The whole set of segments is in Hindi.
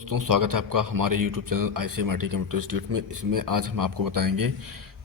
दोस्तों, स्वागत है आपका हमारे YouTube channel ICMIT computer institute में। इसमें आज हम आपको बताएंगे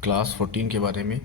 क्लास 14 के बारे में।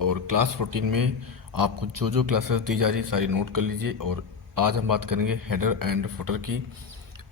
और क्लास 14 में आपको जो जो क्लासेस दी जा रही सारी नोट कर लीजिए। और आज हम बात करेंगे हेडर एंड फुटर की।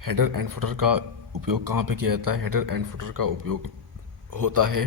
हेडर एंड फुटर का उपयोग कहाँ पे किया जाता है? हेडर एंड फुटर का उपयोग होता है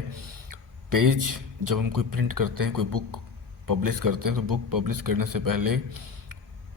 पेज जब हम कोई प्रिंट करते हैं, कोई बुक पब्लिश करते हैं, तो बुक पब्लिश करने से पहले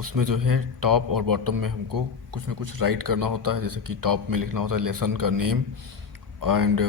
उसमें जो है टॉप और बॉटम में हमको कुछ ना कुछ राइट करना होता है। जैसे कि टॉप में लिखना होता है लेसन का नेम एंड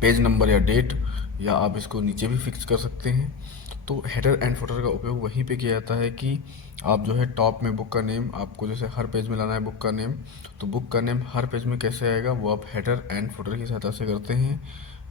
पेज नंबर या डेट, या आप इसको नीचे भी फिक्स कर सकते हैं। तो हेडर एंड फुटर का उपयोग वहीं पे किया जाता है कि आप जो है टॉप में बुक का नेम, आपको जैसे हर पेज में लाना है बुक का नेम, तो बुक का नेम हर पेज में कैसे आएगा वो आप हेडर एंड फुटर की सहायता से करते हैं।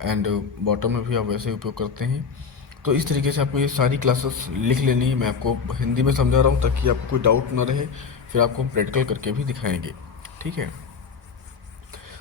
एंड बॉटम में भी आप वैसे ही उपयोग करते हैं। तो इस तरीके से आपको ये सारी क्लासेस लिख लेनी है। मैं आपको हिंदी में समझा रहा हूँ ताकि आपको कोई डाउट ना रहे, फिर आपको हम प्रैक्टिकल करके भी दिखाएंगे। ठीक है,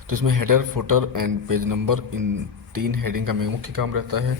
तो इसमें header, footer and page number, इन तीन हेडिंग का मुख्य काम रहता है।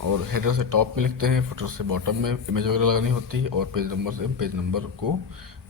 और हेडर से टॉप में लिखते हैं, फुटर से बॉटम में इमेज वगैरह लगानी होती है, और पेज नंबर से हम पेज नंबर को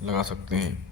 लगा सकते हैं।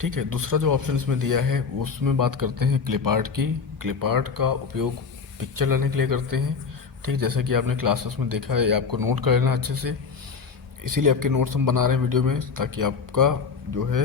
ठीक है, दूसरा जो ऑप्शन इसमें दिया है उसमें बात करते हैं क्लिप आर्ट की। क्लिप आर्ट का उपयोग पिक्चर लाने के लिए करते हैं। ठीक, जैसे कि आपने क्लासेस में देखा है, आपको नोट कर लेना अच्छे से। इसीलिए आपके नोट्स हम बना रहे हैं वीडियो में, ताकि आपका जो है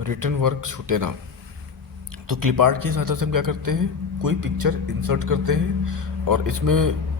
रिटन वर्क छूटे ना। तो क्लिप आर्ट की सहायता से हम क्या करते हैं, कोई पिक्चर इंसर्ट करते हैं। और इसमें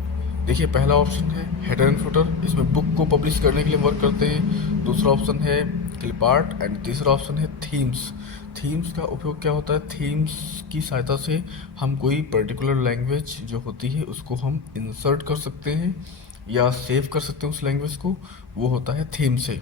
देखिए, पहला ऑप्शन है हेडर एंड फुटर, इसमें बुक को पब्लिश करने के लिए वर्क करते हैं। दूसरा ऑप्शन है क्लिप आर्ट एंड तीसरा ऑप्शन है थीम्स। थीम्स का उपयोग क्या होता है? थीम्स की सहायता से हम कोई पर्टिकुलर लैंग्वेज जो होती है उसको हम इंसर्ट कर सकते हैं या सेव कर सकते हैं उस लैंग्वेज को, वो होता है थीम से।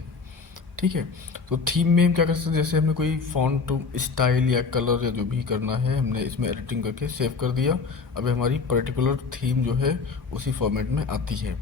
ठीक है, तो थीम में हम क्या कर सकते हैं, जैसे हमने कोई फॉन्ट स्टाइल या कलर या जो भी करना है हमने इसमें एडिटिंग करके सेव कर दिया। अब हमारी पर्टिकुलर थीम जो है उसी फॉर्मेट में आती है।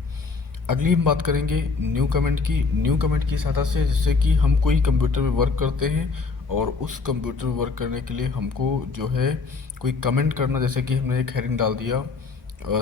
अगली हम बात करेंगे न्यू कमेंट की। न्यू कमेंट की सहायता से, जैसे कि हम कोई कंप्यूटर में वर्क करते हैं और उस कंप्यूटर में वर्क करने के लिए हमको जो है कोई कमेंट करना, जैसे कि हमने एक हेडिंग डाल दिया,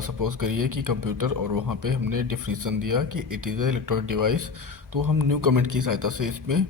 सपोज करिए कि कंप्यूटर, और वहाँ पे हमने डिफिनीसन दिया कि it is a electronic device. तो हम न्यू कमेंट की सहायता से इसमें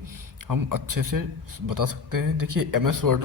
हम अच्छे से बता सकते हैं। देखिए, MS वर्ड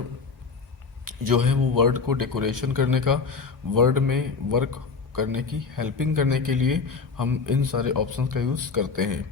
जो है वो वर्ड को डेकोरेशन करने का, वर्ड में वर्क करने की हेल्पिंग करने के लिए हम इन सारे ऑप्शंस का यूज़ करते हैं।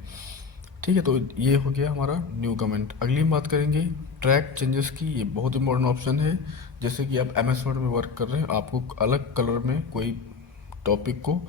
ठीक है, तो ये हो गया हमारा न्यू कमेंट। अगली हम बात करेंगे ट्रैक चेंजेस की। ये बहुत इंपॉर्टेंट ऑप्शन है। जैसे कि आप MS वर्ड में वर्क कर रहे हैं, आपको अलग कलर में कोई टॉपिक को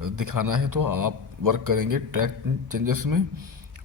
दिखाना है, तो आप वर्क करेंगे ट्रैक चेंजेस में।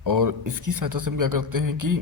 और इसकी सहायता से हम क्या करते हैं कि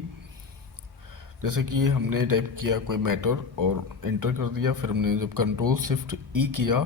जैसे कि हमने टाइप किया कोई मैटर और एंटर कर दिया, फिर हमने जब कंट्रोल शिफ्ट ई किया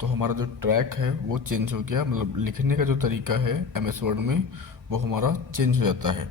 तो हमारा जो ट्रैक है वो चेंज हो गया। मतलब लिखने का जो तरीका है MS वर्ड में वो हमारा चेंज हो जाता है।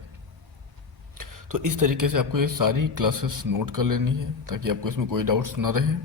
तो इस तरीके से आपको ये सारी क्लासेस नोट कर लेनी है ताकि आपको इसमें कोई डाउट्स ना रहे।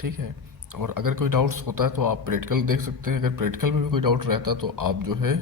ठीक है, और अगर कोई डाउट्स होता है तो आप प्रैक्टिकल देख सकते हैं। अगर प्रैक्टिकल में भी कोई डाउट रहता है तो आप जो है,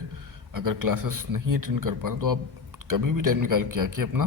अगर क्लासेस नहीं अटेंड कर पा रहे तो आप कभी भी टाइम निकाल के आके अपना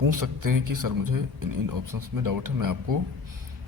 पूछ सकते हैं कि सर मुझे इन इन ऑप्शंस में डाउट है। मैं आपको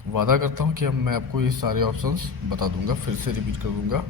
वादा करता हूँ कि अब मैं आपको ये सारे ऑप्शंस बता दूंगा, फिर से रिपीट कर दूंगा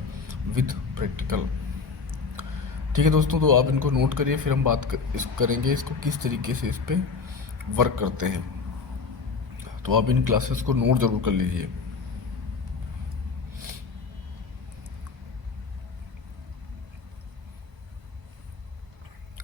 विथ प्रैक्टिकल। ठीक है दोस्तों, तो आप इनको नोट करिए, फिर हम करेंगे इसको किस तरीके से इस पर वर्क करते हैं। तो आप इन क्लासेस को नोट जरूर कर लीजिए।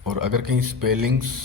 और अगर कहीं स्पेलिंग्स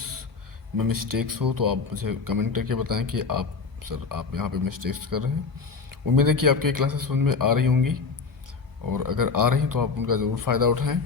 में मिस्टेक्स हो तो आप मुझे कमेंट करके बताएं कि आप सर आप यहाँ पे मिस्टेक्स कर रहे हैं। उम्मीद है कि आपकी ये क्लासेस समझ में आ रही होंगी, और अगर आ रही तो आप उनका ज़रूर फ़ायदा उठाएं।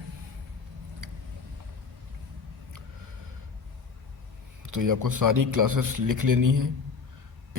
तो ये आपको सारी क्लासेस लिख लेनी है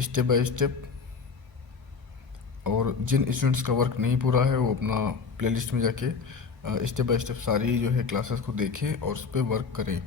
स्टेप बाय स्टेप। और जिन स्टूडेंट्स का वर्क नहीं पूरा है वो अपना प्लेलिस्ट में जाके स्टेप बाय स्टेप सारी जो है क्लासेस को देखें और उस पर वर्क करें।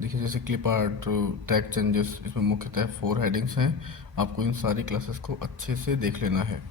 देखिए, जैसे क्लिप आर्ट, टैग चेंजेस, इसमें मुख्यतः 4 हेडिंग्स हैं। आपको इन सारी क्लासेस को अच्छे से देख लेना है।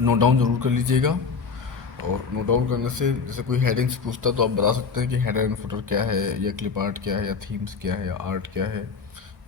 नोट डाउन जरूर कर लीजिएगा। और नोट डाउन करने से जैसे कोई हेडिंग्स पूछता तो आप बता सकते हैं कि हेडर एंड फुटर क्या है, या क्लिप आर्ट क्या है, या थीम्स क्या है, या आर्ट क्या है,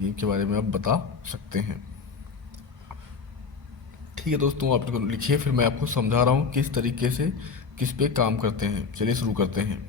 इनके बारे में आप बता सकते हैं। ठीक है दोस्तों, आप इनको लिखिए, फिर मैं आपको समझा रहा हूँ किस तरीके से किस पे काम करते हैं। चलिए शुरू करते हैं।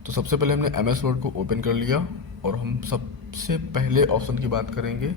तो सबसे पहले हमने MS वर्ड को ओपन कर लिया और हम सब सबसे पहले ऑप्शन की बात करेंगे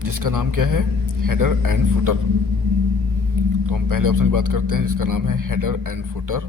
जिसका नाम क्या है, हेडर एंड फुटर। तो हम पहले ऑप्शन की बात करते हैं जिसका नाम है हेडर एंड फुटर।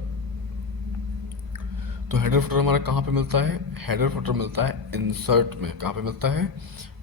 तो हेडर फुटर हमारा कहाँ पे मिलता है, हेडर फुटर मिलता है इंसर्ट में। कहाँ पे मिलता है,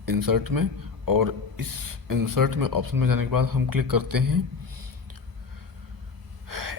इंसर्ट में। और इस इंसर्ट में ऑप्शन में जाने के बाद हम क्लिक करते हैं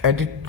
एडिट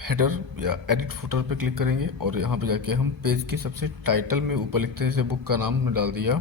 हेडर या एडिट फुटर पे क्लिक करेंगे और यहाँ पे जाके हम पेज के सबसे टाइटल में ऊपर लिखते हैं, जैसे बुक का नाम हमने डाल दिया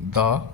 द,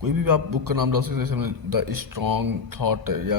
कोई भी आप बुक का नाम डाल सकते हैं, जैसे हमने द स्ट्रॉन्ग थॉट, या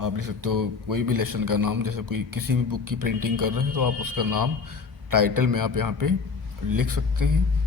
आप लिख सकते हो कोई भी लेसन का नाम, जैसे कोई किसी भी बुक की प्रिंटिंग कर रहे हैं तो आप उसका नाम टाइटल में आप यहाँ पे लिख सकते हैं।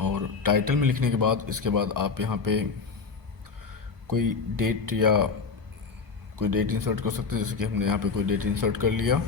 और टाइटल में लिखने के बाद इसके बाद आप यहाँ पे कोई डेट या कोई डेट इंसर्ट कर सकते हैं, जैसे कि हमने यहाँ पे कोई डेट इंसर्ट कर लिया,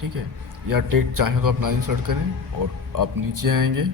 ठीक है। या डेट चाहें तो आप ना इंसर्ट करें और आप नीचे आएंगे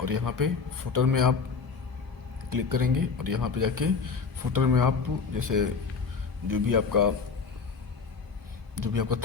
और यहाँ पे फुटर में आप क्लिक करेंगे और यहाँ पे जाके फुटर में आप जैसे जो भी आपका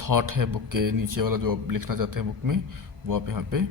थॉट है बुक के नीचे वाला जो आप लिखना चाहते हैं बुक में, वो आप यहाँ पे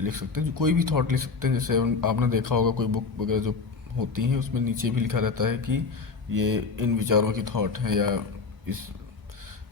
लिख सकते हैं। जो कोई भी थॉट लिख सकते हैं, जैसे आपने देखा होगा कोई बुक वगैरह जो होती हैं उसमें नीचे भी लिखा रहता है कि ये इन विचारों की थॉट है या इस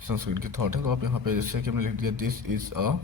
संस्कृत की थॉट है। तो आप यहाँ पे जैसे कि हमने लिख दिया this is a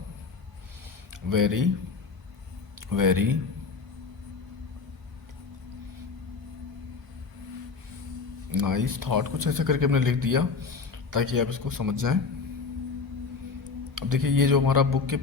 very very nice thought, कुछ ऐसे करके हमने लिख दिया ताकि आप इसको समझ जाएं। अब देखिए ये जो हमारा बुक के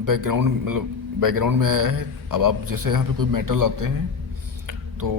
बैकग्राउंड मतलब बैकग्राउंड में आया है। अब आप जैसे यहाँ पे कोई मेटल लाते हैं तो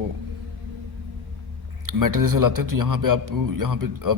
मेटल जैसे लाते हैं तो यहाँ पे आप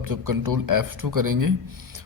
जब कंट्रोल F2 करेंगे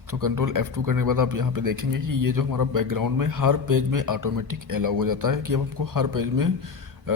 तो कंट्रोल F2 करने के बाद आप यहाँ पे देखेंगे कि ये जो हमारा बैकग्राउंड में हर पेज में ऑटोमेटिक अलाउ हो जाता है कि अब हमको हर पेज में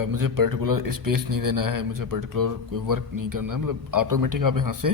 मुझे पर्टिकुलर स्पेस नहीं देना है, मुझे पर्टिकुलर कोई वर्क नहीं करना है, मतलब ऑटोमेटिक आप यहाँ से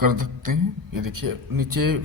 कर सकते हैं। ये देखिए नीचे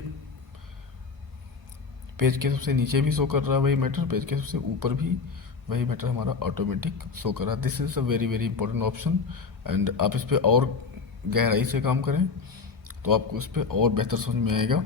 पेज के सबसे नीचे भी शो कर रहा है वही मैटर, पेज के सबसे ऊपर भी वही मैटर हमारा ऑटोमेटिक शो कर रहा है। This is a very very important option and आप इस पर और गहराई से काम करें तो आपको इस पर और बेहतर समझ में आएगा।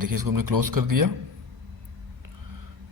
देखिए इसको हमने क्लोज कर दिया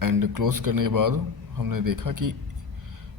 एंड क्लोज करने के बाद हमने देखा कि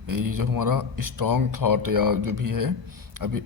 ये जो हमारा स्ट्रॉन्ग थॉट या जो भी है अभी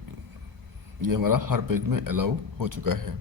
ये हमारा हर पेज में अलाउ हो चुका है,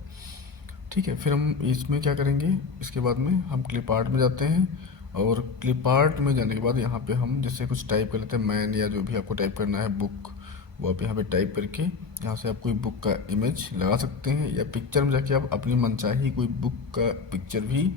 ठीक है। फिर हम इसमें क्या करेंगे, इसके बाद में हम क्लिप आर्ट में जाते हैं और क्लिप आर्ट में जाने के बाद यहाँ पे हम जैसे कुछ टाइप कर लेते हैं मैन या जो भी आपको टाइप करना है बुक, वो आप यहाँ पे टाइप करके यहाँ से आप कोई बुक का इमेज लगा सकते हैं या पिक्चर में जाके आप अपनी मनचाही कोई बुक का पिक्चर भी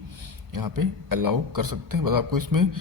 यहाँ पे अलाउ कर सकते हैं। बस आपको इसमें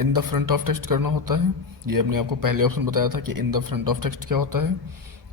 in the front of text करना होता है। ये हमने आपको पहले ऑप्शन बताया था कि in the front of text क्या होता है,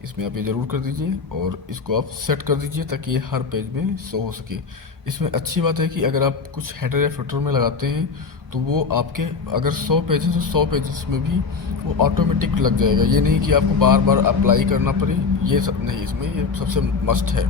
इसमें आप ये ज़रूर कर दीजिए और इसको आप सेट कर दीजिए ताकि ये हर पेज में शो हो सके। इसमें अच्छी बात है कि अगर आप कुछ हेडर या फुटर में लगाते हैं तो वो आपके अगर 100 पेज है तो 100 पेजेस में भी वो ऑटोमेटिक लग जाएगा। ये नहीं कि आपको बार बार अप्लाई करना पड़े, ये सब नहीं, इसमें ये सबसे मस्ट है।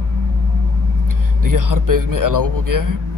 देखिए हर पेज में अलाउ हो गया है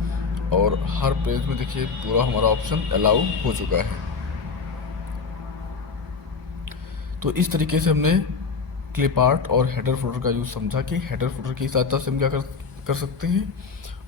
और हर पेज में देखिए पूरा हमारा ऑप्शन अलाउ हो चुका है। तो इस तरीके से हमने क्लिप आर्ट और हेडर फुटर का यूज़ समझा कि हेडर फुटर की सहायता से हम क्या कर सकते हैं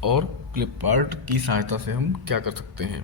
और क्लिप आर्ट की सहायता से हम क्या कर सकते हैं,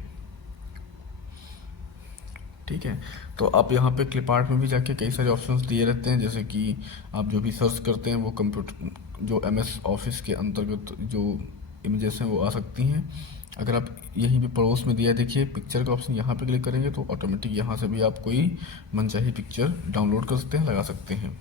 ठीक है। तो आप यहाँ पे क्लिप आर्ट में भी जाके कई सारे ऑप्शंस दिए रहते हैं, जैसे कि आप जो भी सर्च करते हैं वो कंप्यूटर जो MS ऑफिस के अंतर्गत जो इमेजेस हैं वो आ सकती हैं। अगर आप यहीं पे पड़ोस में दिया है देखिए पिक्चर का ऑप्शन, यहाँ पे क्लिक करेंगे तो ऑटोमेटिक यहाँ से भी आप कोई मनचाही पिक्चर डाउनलोड कर सकते हैं, लगा सकते हैं,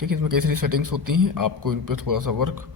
ठीक है। इसमें कई सारी सेटिंग्स होती हैं, आपको इन पर थोड़ा सा वर्क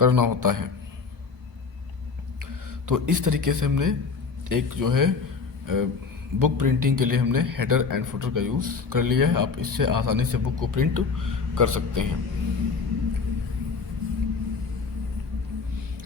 करना होता है। तो इस तरीके से हमने एक जो है बुक प्रिंटिंग के लिए हमने हेडर एंड फुटर का यूज़ कर लिया है। आप इससे आसानी से बुक को प्रिंट कर सकते हैं।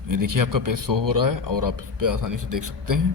ये देखिए आपका पेज शो हो रहा है और आप इस पर आसानी से देख सकते हैं,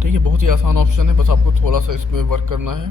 ठीक है। बहुत ही आसान ऑप्शन है, बस आपको थोड़ा सा इसमें वर्क करना है,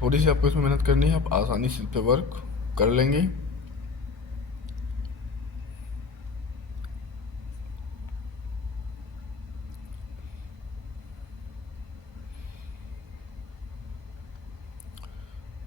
थोड़ी सी आपको इसमें मेहनत करनी है, आप आसानी से इस पर वर्क कर लेंगे।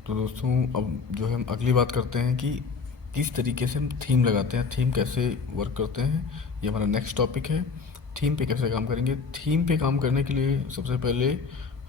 तो दोस्तों अब जो है हम अगली बात करते हैं कि किस तरीके से हम थीम लगाते हैं, थीम कैसे वर्क करते हैं, ये हमारा नेक्स्ट टॉपिक है। थीम पे कैसे काम करेंगे। थीम पे काम करने के लिए सबसे पहले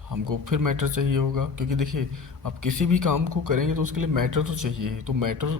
हमको फिर मैटर चाहिए होगा, क्योंकि देखिए आप किसी भी काम को करेंगे तो उसके लिए मैटर तो चाहिए। तो मैटर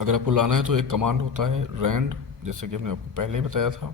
अगर आपको लाना है तो एक कमांड होता है रैंड, जैसे कि हमने आपको पहले ही बताया था।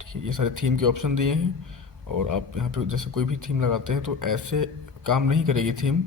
ठीक है, ये सारे थीम के ऑप्शन दिए हैं, और आप यहाँ पे जैसे कोई भी थीम लगाते हैं तो ऐसे काम नहीं करेगी थीम।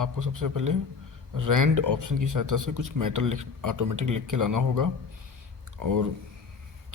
आपको सबसे पहले रैंड ऑप्शन की सहायता से कुछ मैटर लिख ऑटोमेटिक लिख के लाना होगा, और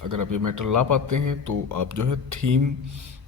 अगर आप ये मैटर ला पाते हैं तो आप जो है थीम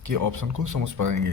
के ऑप्शन को समझ पाएंगे।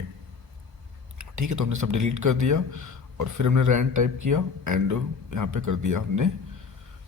ठीक है, तो हमने सब डिलीट कर दिया और फिर हमने रैंड टाइप किया एंड यहाँ पे कर दिया हमने।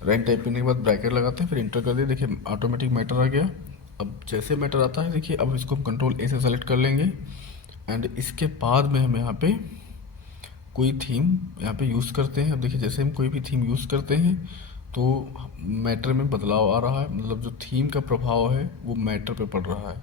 रैंक टाइप करने के बाद ब्रैकेट लगाते हैं, फिर इंटर कर दिए, देखिए ऑटोमेटिक मैटर आ गया। अब जैसे मैटर आता है देखिए, अब इसको हम कंट्रोल ए से सेलेक्ट कर लेंगे एंड इसके बाद में हम यहाँ पे कोई थीम यहाँ पे यूज़ करते हैं। अब देखिए जैसे हम कोई भी थीम यूज़ करते हैं तो मैटर में बदलाव आ रहा है, मतलब जो थीम का प्रभाव है वो मैटर पे पड़ रहा है।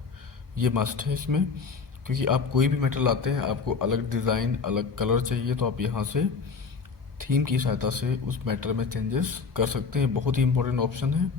ये मस्ट है इसमें, क्योंकि आप कोई भी मैटर लाते हैं आपको अलग डिज़ाइन अलग कलर चाहिए, तो आप यहाँ से थीम की सहायता से उस मैटर में चेंजेस कर सकते हैं। बहुत ही इंपॉर्टेंट ऑप्शन है।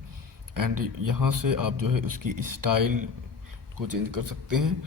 एंड यहाँ से आप जो है उसकी स्टाइल को चेंज कर सकते हैं।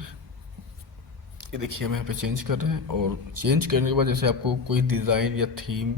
ये देखिए हम यहाँ पे चेंज कर रहे हैं, और चेंज करने के बाद जैसे आपको कोई डिज़ाइन या थीम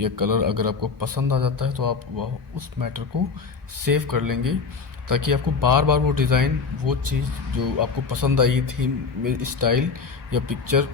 या कलर अगर आपको पसंद आ जाता है तो आप वह उस मैटर को सेव कर लेंगे, ताकि आपको बार बार वो डिज़ाइन वो चीज़ जो आपको पसंद आई थीम में स्टाइल या पिक्चर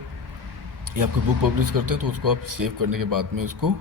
या आपको बुक पब्लिश करते हैं तो उसको आप सेव करने के बाद में उसको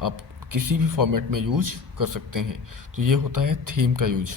आप किसी भी फॉर्मेट में यूज कर सकते हैं। तो ये होता है थीम का यूज।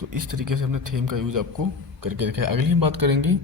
तो इस तरीके से हमने थीम का यूज आपको करके दिखाया। अगली हम बात करेंगे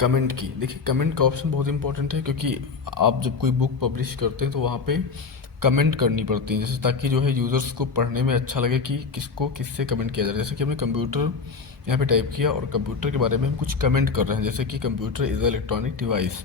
कमेंट की। देखिए कमेंट का ऑप्शन बहुत इंपॉर्टेंट है, क्योंकि आप जब कोई बुक पब्लिश करते हैं तो वहाँ पे कमेंट करनी पड़ती है, जैसे ताकि जो है यूज़र्स को पढ़ने में अच्छा लगे कि किसको किससे कमेंट किया जाए। जैसे कि हमने कंप्यूटर यहाँ पे टाइप किया और कंप्यूटर के बारे में हम कुछ कमेंट कर रहे हैं, जैसे कि computer is electronic device.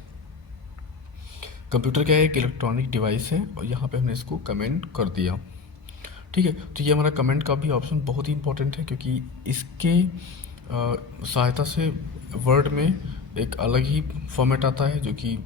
Computer क्या है, एक इलेक्ट्रॉनिक डिवाइस है, और यहाँ पे हमने इसको कमेंट कर दिया। ठीक है, तो ये हमारा कमेंट का भी ऑप्शन बहुत ही इंपॉर्टेंट है, क्योंकि इसके सहायता से वर्ड में एक अलग ही फॉर्मेट आता है जो कि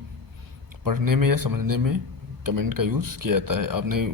पढ़ने में या समझने में कमेंट का यूज़ किया जाता है। आपने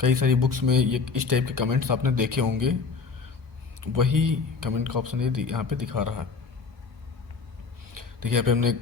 कई सारी बुक्स में ये इस टाइप के कमेंट्स आपने देखे होंगे, वही कमेंट का ऑप्शन ये यहाँ पे दिखा रहा है। देखिए यहाँ पे हमने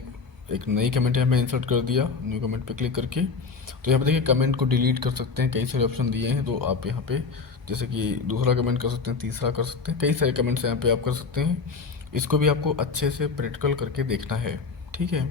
एक नई कमेंट यहाँ पे इंसर्ट कर दिया, न्यू कमेंट पे क्लिक करके। तो यहाँ पे देखिए कमेंट को डिलीट कर सकते हैं, कई सारे ऑप्शन दिए हैं। तो आप यहाँ पे जैसे कि दूसरा कमेंट कर सकते हैं, तीसरा कर सकते हैं, कई सारे कमेंट्स यहाँ पे आप कर सकते हैं। इसको भी आपको अच्छे से प्रैक्टिकल करके देखना है। ठीक है,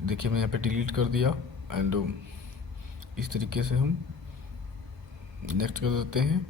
देखिए मैं यहाँ पे डिलीट कर दिया एंड इस तरीके से हम नेक्स्ट कर देते हैं।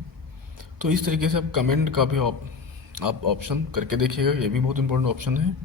तो इस तरीके से आप कमेंट का भी आप ऑप्शन करके देखिएगा, ये भी बहुत इंपॉर्टेंट ऑप्शन है।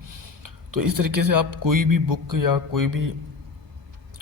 तो इस तरीके से आप कोई भी बुक या कोई भी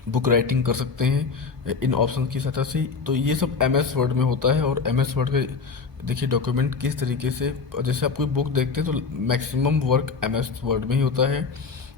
बुक राइटिंग कर सकते हैं इन ऑप्शन की सहायता से। तो ये सब MS वर्ड में होता है, और MS वर्ड के देखिए डॉक्यूमेंट किस तरीके से, जैसे आप कोई बुक देखते हैं तो मैक्सिमम वर्क MS वर्ड में ही होता है,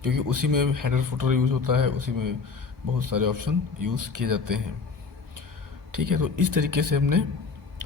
क्योंकि उसी में हेडर फुटर यूज़ होता है, उसी में बहुत सारे ऑप्शन यूज़ किए जाते हैं। ठीक है, तो इस तरीके से हमने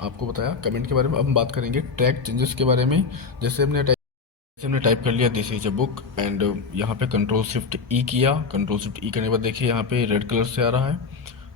आपको बताया कमेंट के बारे में। अब हम बात करेंगे ट्रैक चेंजेस के बारे में। जैसे हमने टाइप कर लिया this is a book and यहाँ पे कंट्रोल शिफ्ट ई किया। कंट्रोल शिफ्ट ई करने के बाद देखिए यहाँ पे रेड कलर से आ रहा है,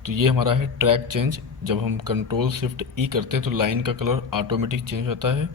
तो ये हमारा है ट्रैक चेंज। जब हम कंट्रोल शिफ्ट ई करते हैं तो लाइन का कलर ऑटोमेटिक चेंज होता है।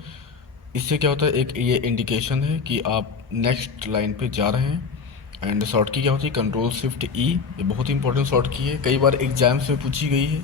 इससे क्या होता है, एक ये इंडिकेशन है कि आप नेक्स्ट लाइन पे जा रहे हैं। एंड शॉर्ट की क्या होती है, कंट्रोल शिफ्ट ई, ये बहुत ही इंपॉर्टेंट शॉर्ट की है, कई बार एग्जाम्स में पूछी गई है,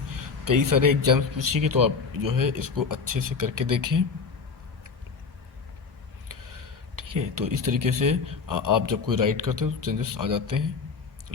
कई सारे एग्जाम्स पूछी गई, तो आप जो है इसको अच्छे से करके देखें। ठीक है, तो इस तरीके से आप जब कोई राइट करते हो तो चेंजेस आ जाते हैं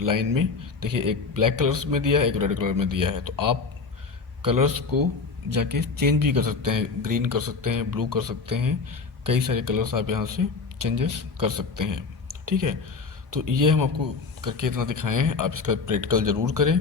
लाइन में। देखिए एक ब्लैक कलर्स में दिया है, एक रेड कलर में दिया है, तो आप कलर्स को जाके चेंज भी कर सकते हैं, ग्रीन कर सकते हैं, ब्लू कर सकते हैं, कई सारे कलर्स आप यहाँ से चेंजेस कर सकते हैं। ठीक है, तो ये हम आपको करके इतना दिखाए हैं, आप इसका प्रैक्टिकल ज़रूर करें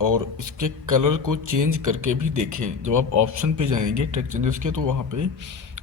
और इसके कलर को चेंज करके भी देखें। जब आप ऑप्शन पे जाएंगे ट्रैक चेंजेस के, तो वहाँ पे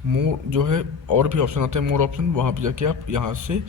मोर जो है और भी ऑप्शन आते हैं, मोर ऑप्शन, वहाँ पे जाके आप यहाँ से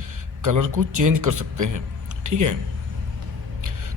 कलर को चेंज कर सकते हैं। ठीक है,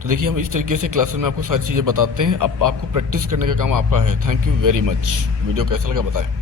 तो देखिए हम इस तरीके से क्लासेस में आपको सारी चीज़ें बताते हैं। अब आपको प्रैक्टिस करने का काम आपका है। Thank you very much. Video कैसा लगा बताएं।